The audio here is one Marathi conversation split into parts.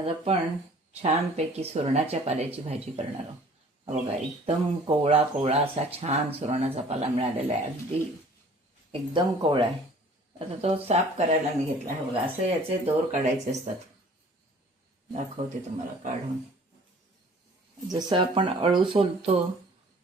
आज आपण छानपैकी सुरणाच्या पाल्याची भाजी करणार आहोत. बघा, एकदम कोवळा कोवळा असा छान सुरणाचा पाला मिळालेला आहे. अगदी एकदम कोवळा आहे. आता तो साफ करायला मी घेतला आहे. बघा, असे याचे दोर काढायचे असतात. दाखवते तुम्हाला काढून. जसं आपण अळू सोलतो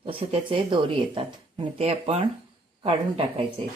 तसं त्याचे दोरी येतात आणि ते आपण काढून टाकायचे.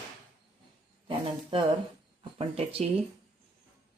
त्यानंतर आपण त्याची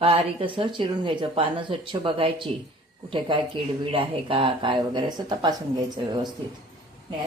बारीक असं चिरून घ्यायचं. पानं स्वच्छ बघायची, कुठे काय कीडबीड आहे का काय वगैरे असं तपासून घ्यायचं व्यवस्थित. आणि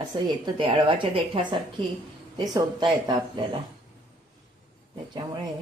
असं येतं ते अळवाच्या देठासारखी ते सोलता येतं आपल्याला. त्याच्यामुळे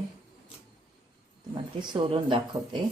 तुम्हाला ते सोलून दाखवते.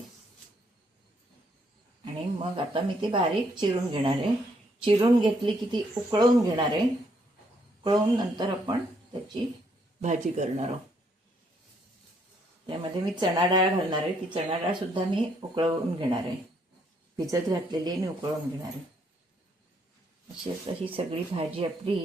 आणि मग आता मी ती बारीक चिरून घेणार आहे. चिरून घेतली की ती उकळवून घेणार आहे. उकळवून नंतर आपण त्याची भाजी करणार आहोत. त्यामध्ये मी चणा डाळ घालणार आहे. ती चणा डाळ सुद्धा मी उकळवून घेणार आहे. भिजत घातलेली आहे, मी उकळवून घेणार आहे. अशी आता ही सगळी भाजी आपली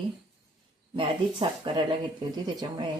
मी आधीच साफ करायला घेतली होती. त्याच्यामुळे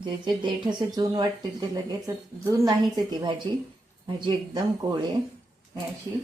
जे जे देठ असे जून वाटतील ते लगेच जून नाहीच आहे. ती भाजी एकदम कोवळी आहे. अशी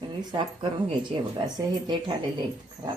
सगळी साफ करून घ्यायची आहे. बघा, असं हे देठ आलेले आहेत खराब.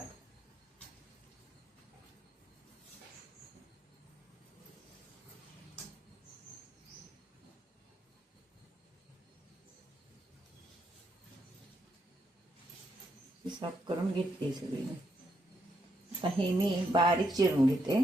साफ करून घेतली सगळी. आता हे मी बारीक चिरून घेते.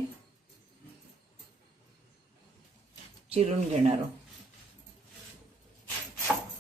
चिरून घेणार आहोत.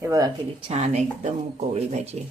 हे बघा किती छान एकदम कोवळी भाजी आहे.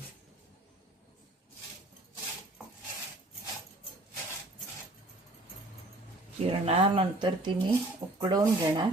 चिरणार, नंतर ती मी उकडवून घेणार.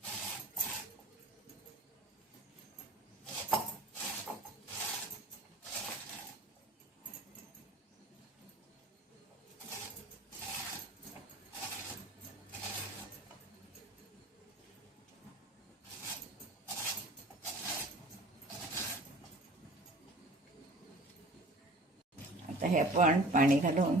आता हे आपण पाणी घालून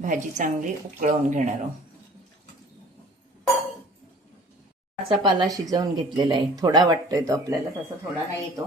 भाजी चांगली उकळवून घेणार आहोत. चा पाला शिजवून घेतलेला आहे. थोडा वाटतोय तो आपल्याला, तसा थोडा नाही येतो.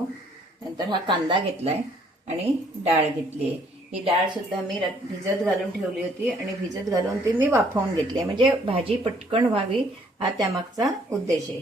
नंतर हा कांदा घेतलाय आणि डाळ घेतली आहे. ही डाळ सुद्धा मी भिजत घालून ठेवली होती आणि भिजत घालून ती मी वाफवून घेतली आहे. म्हणजे भाजी पटकन व्हावी हा त्यामागचा उद्देश आहे.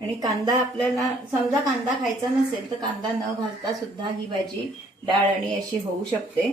आणि कांदा आपल्याला समजा कांदा खायचा नसेल तर कांदा न घालता सुद्धा ही भाजी डाळ आणि अशी होऊ शकते.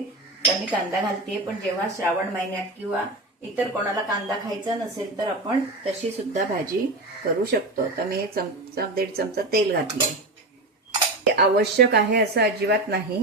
तर मी कांदा घालते. पण जेव्हा श्रावण महिन्यात किंवा इतर कोणाला कांदा खायचा नसेल तर आपण तशी सुद्धा भाजी करू शकतो. तर मी 1.5 चमचा तेल घातलंय. आवश्यक आहे असं अजिबात नाही.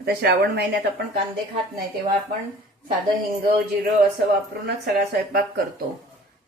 आता श्रावण महिन्यात आपण कांदे खात नाही, तेव्हा आपण साधं हिंग जिरं असं वापरूनच सगळा स्वयंपाक करतो.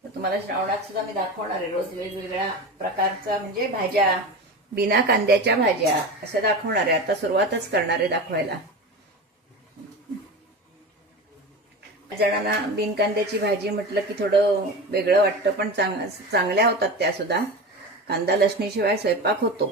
तर तुम्हाला श्रावणात सुद्धा मी दाखवणार आहे रोज वेगवेगळ्या प्रकारच्या म्हणजे भाज्या, बिना कांद्याच्या भाज्या असं दाखवणार आहे. आता सुरुवातच करणार आहे दाखवायला. जणांना बिनकांद्याची भाजी म्हटलं की थोडं वेगळं वाटतं, पण चांगल्या होतात त्या सुद्धा. कांदा लसणीशिवाय स्वयंपाक होत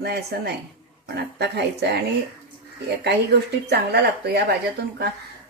नाही असं नाही. पण आत्ता खायचं आहे आणि काही गोष्टीत चांगला लागतो. या भाज्यातून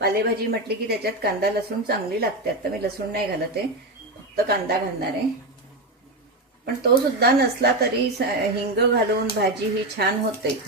पालेभाजी म्हटली की त्याच्यात कांदा लसूण चांगली लागते. आता मी लसूण नाही घालत आहे, फक्त कांदा घालणार आहे. पण तो सुद्धा नसला तरी हिंग घालून भाजी ही छान होते.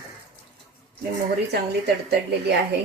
मोहरी चांगली तडतडलेली आहे.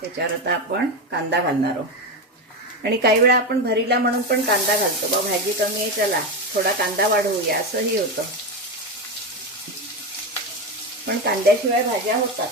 त्याच्यावर आता आपण कांदा घालणार आहोत. आणि काही वेळा आपण भरीला म्हणून पण कांदा घालतो. बा भाजी कमी आहे, चला थोडा कांदा वाढवूया, असंही होतं. पण कांद्याशिवाय भाज्या होतात.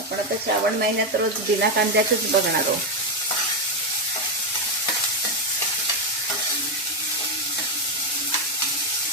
आपण आता श्रावण महिन्यात रोज बिना कांद्याचंच बघणार आहोत.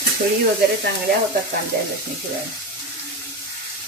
खिचडी वगैरे चांगल्या होतात कांद्या लसणीशिवाय.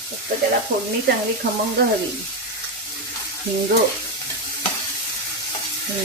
फक्त त्याला फोडणी चांगली खमंग हवी. हिंग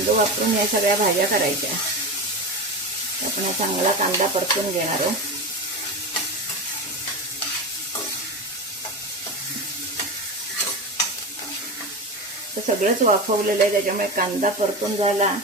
वापरून या सगळ्या भाज्या करायच्या. आपण हा चांगला कांदा परतून घेणार आहोत. तर सगळंच वाफवलेलं आहे, त्याच्यामुळे कांदा परतून झाला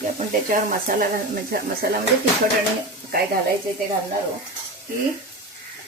की आपण त्याच्यावर मसाला म्हणजे तिखट आणि काय घालायचे ते घालणार आहोत की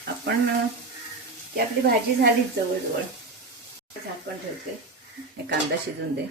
आपण की आपली भाजी झालीच जवळजवळ. झाकण ठेवते, हे कांदा शिजून दे.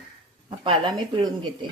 हा पाला मी पिळून घेते.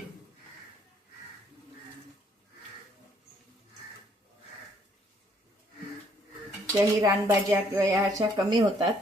त्याही रानभाज्या किंवा या अशा कमी होतात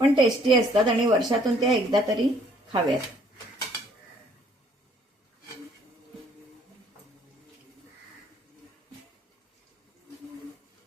पण टेस्टी असतात आणि वर्षातून त्या एकदा तरी खाव्यात.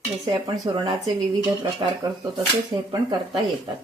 जसे आपण सुरणाचे विविध प्रकार करतो तसेच हे पण करता येतात.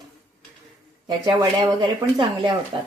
त्याच्या वड्या वगैरे पण चांगल्या होतात.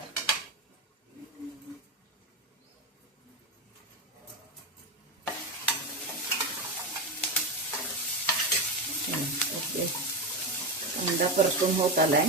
कांदा परतून होत आलाय.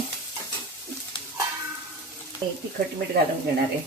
तिखट मीठ घालून घेणार आहे.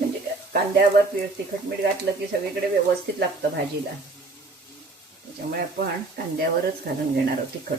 म्हणजे कांद्यावर तिखट मीठ घातलं की सगळीकडे व्यवस्थित लागतं भाजीला. त्याच्यामुळे आपण कांद्यावरच घालून घेणार आहोत तिखट.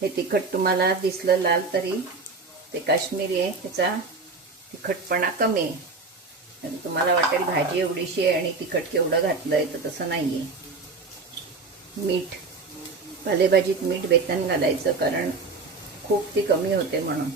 हे तिखट तुम्हाला दिसलं लाल तरी ते काश्मीरी आहे, त्याचा तिखटपणा कमी आहे. तुम्हाला वाटेल भाजी एवढीशी आहे आणि तिखट केवढं घातलंय, तर तसं नाही आहे. मीठ, पालेभाजीत मीठ बेतान घालायचं कारण खूप ती कमी होते म्हणून.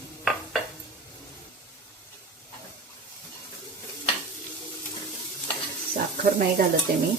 साखर नाही घालत आहे मी,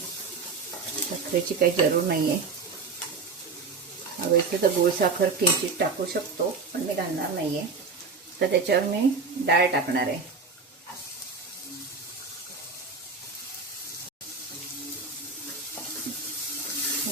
साखरेची काही जरूर नाही आहे. हवे तर गूळ साखर किंचित टाकू शकतो पण मी घालणार नाही आहे. तर त्याच्यावर मी डाळ टाकणार आहे.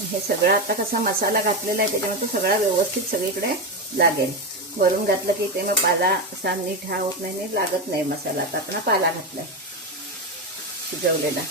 हे सगळं आता कसा मसाला घातलेला आहे त्याच्यामुळे तो सगळा व्यवस्थित सगळीकडे लागेल. वरून घातलं की ते मग पाला असा नीट हा होत नाही, लागत नाही मसाला. आता आपण पाला घातलाय शिजवलेला.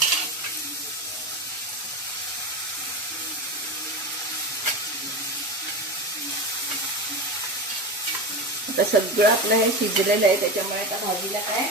आता सगळं आपलं हे शिजलेलं आहे त्याच्यामुळे आता भाजीला काय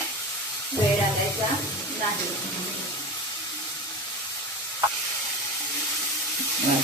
वेळ लागायचा नाही.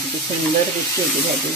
किती सुंदर दिसते ती भाजी.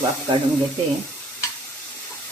वाफ काढून घेते.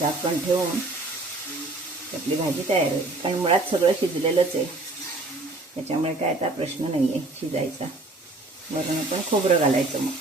झाकण ठेवून आपली भाजी तयार होईल. कारण मुळात सगळं शिजलेलंच आहे त्याच्यामुळे काय आता प्रश्न नाही आहे शिजायचा. वरून आपण खोबरं घालायचं. मग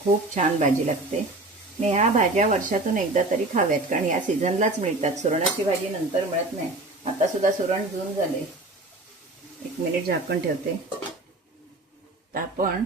खूप छान भाजी लागते. मी ह्या भाज्या वर्षातून एकदा तरी खाव्यात कारण या सीझनलाच मिळतात. सुरणाची भाजी नंतर मिळत नाही. आता सुद्धा सुरण जून झाले. 1 मिनिट झाकण ठेवते. तर आपण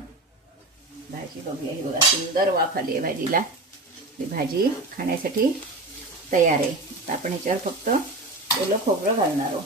भाजी बघूया. ही बघा सुंदर वाफ आली आहे भाजीला. ही भाजी खाण्यासाठी तयार आहे. आता आपण ह्याच्यावर फक्त ओलं खोबरं घालणार आहोत.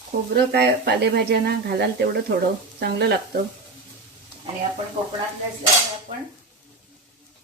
खोबरं काय पालेभाज्यांना घालाल तेवढं थोडं चांगलं लागतं. आणि आपण कोकणातले असल्यामुळे आपण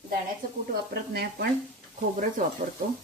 दाण्याचं कूट वापरत नाही, आपण खोबरंच वापरतो.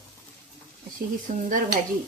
अशी ही सुंदर भाजी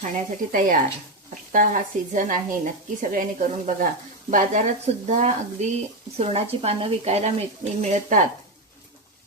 खाण्यासाठी तयार. आत्ता हा सीझन आहे, नक्की सगळ्यांनी करून बघा. बाजारात सुद्धा अगदी सुरणाची पानं विकायला मिळतात,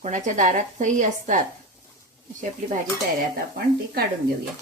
कोणाच्या दारातही असतात. अशी आपली भाजी तयार आहे. आता आपण ती काढून घेऊया.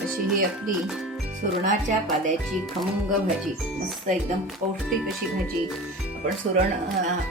अशी ही आपली सुरणाच्या पाल्याची खमंग भाजी, मस्त एकदम पौष्टिक अशी भाजी. आपण सुरण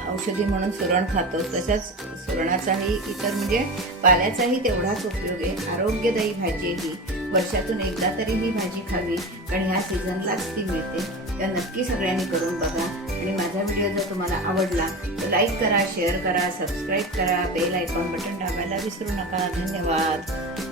औषधी म्हणून सुरण खातो, तशाच सुरणाचाही इतर म्हणजे पाल्याचाही तेवढाच उपयोग आहे. आरोग्यदायी भाजी ही. वर्षातून एकदा तरी ही भाजी खावी कारण ह्या सीझनलाच ती मिळते. तर नक्की सगळ्यांनी करून बघा. आणि माझा व्हिडिओ जर तुम्हाला आवडला तर लाईक करा, शेअर करा, सबस्क्राईब करा, बेल आयकॉन बटन दाबायला विसरू नका. धन्यवाद.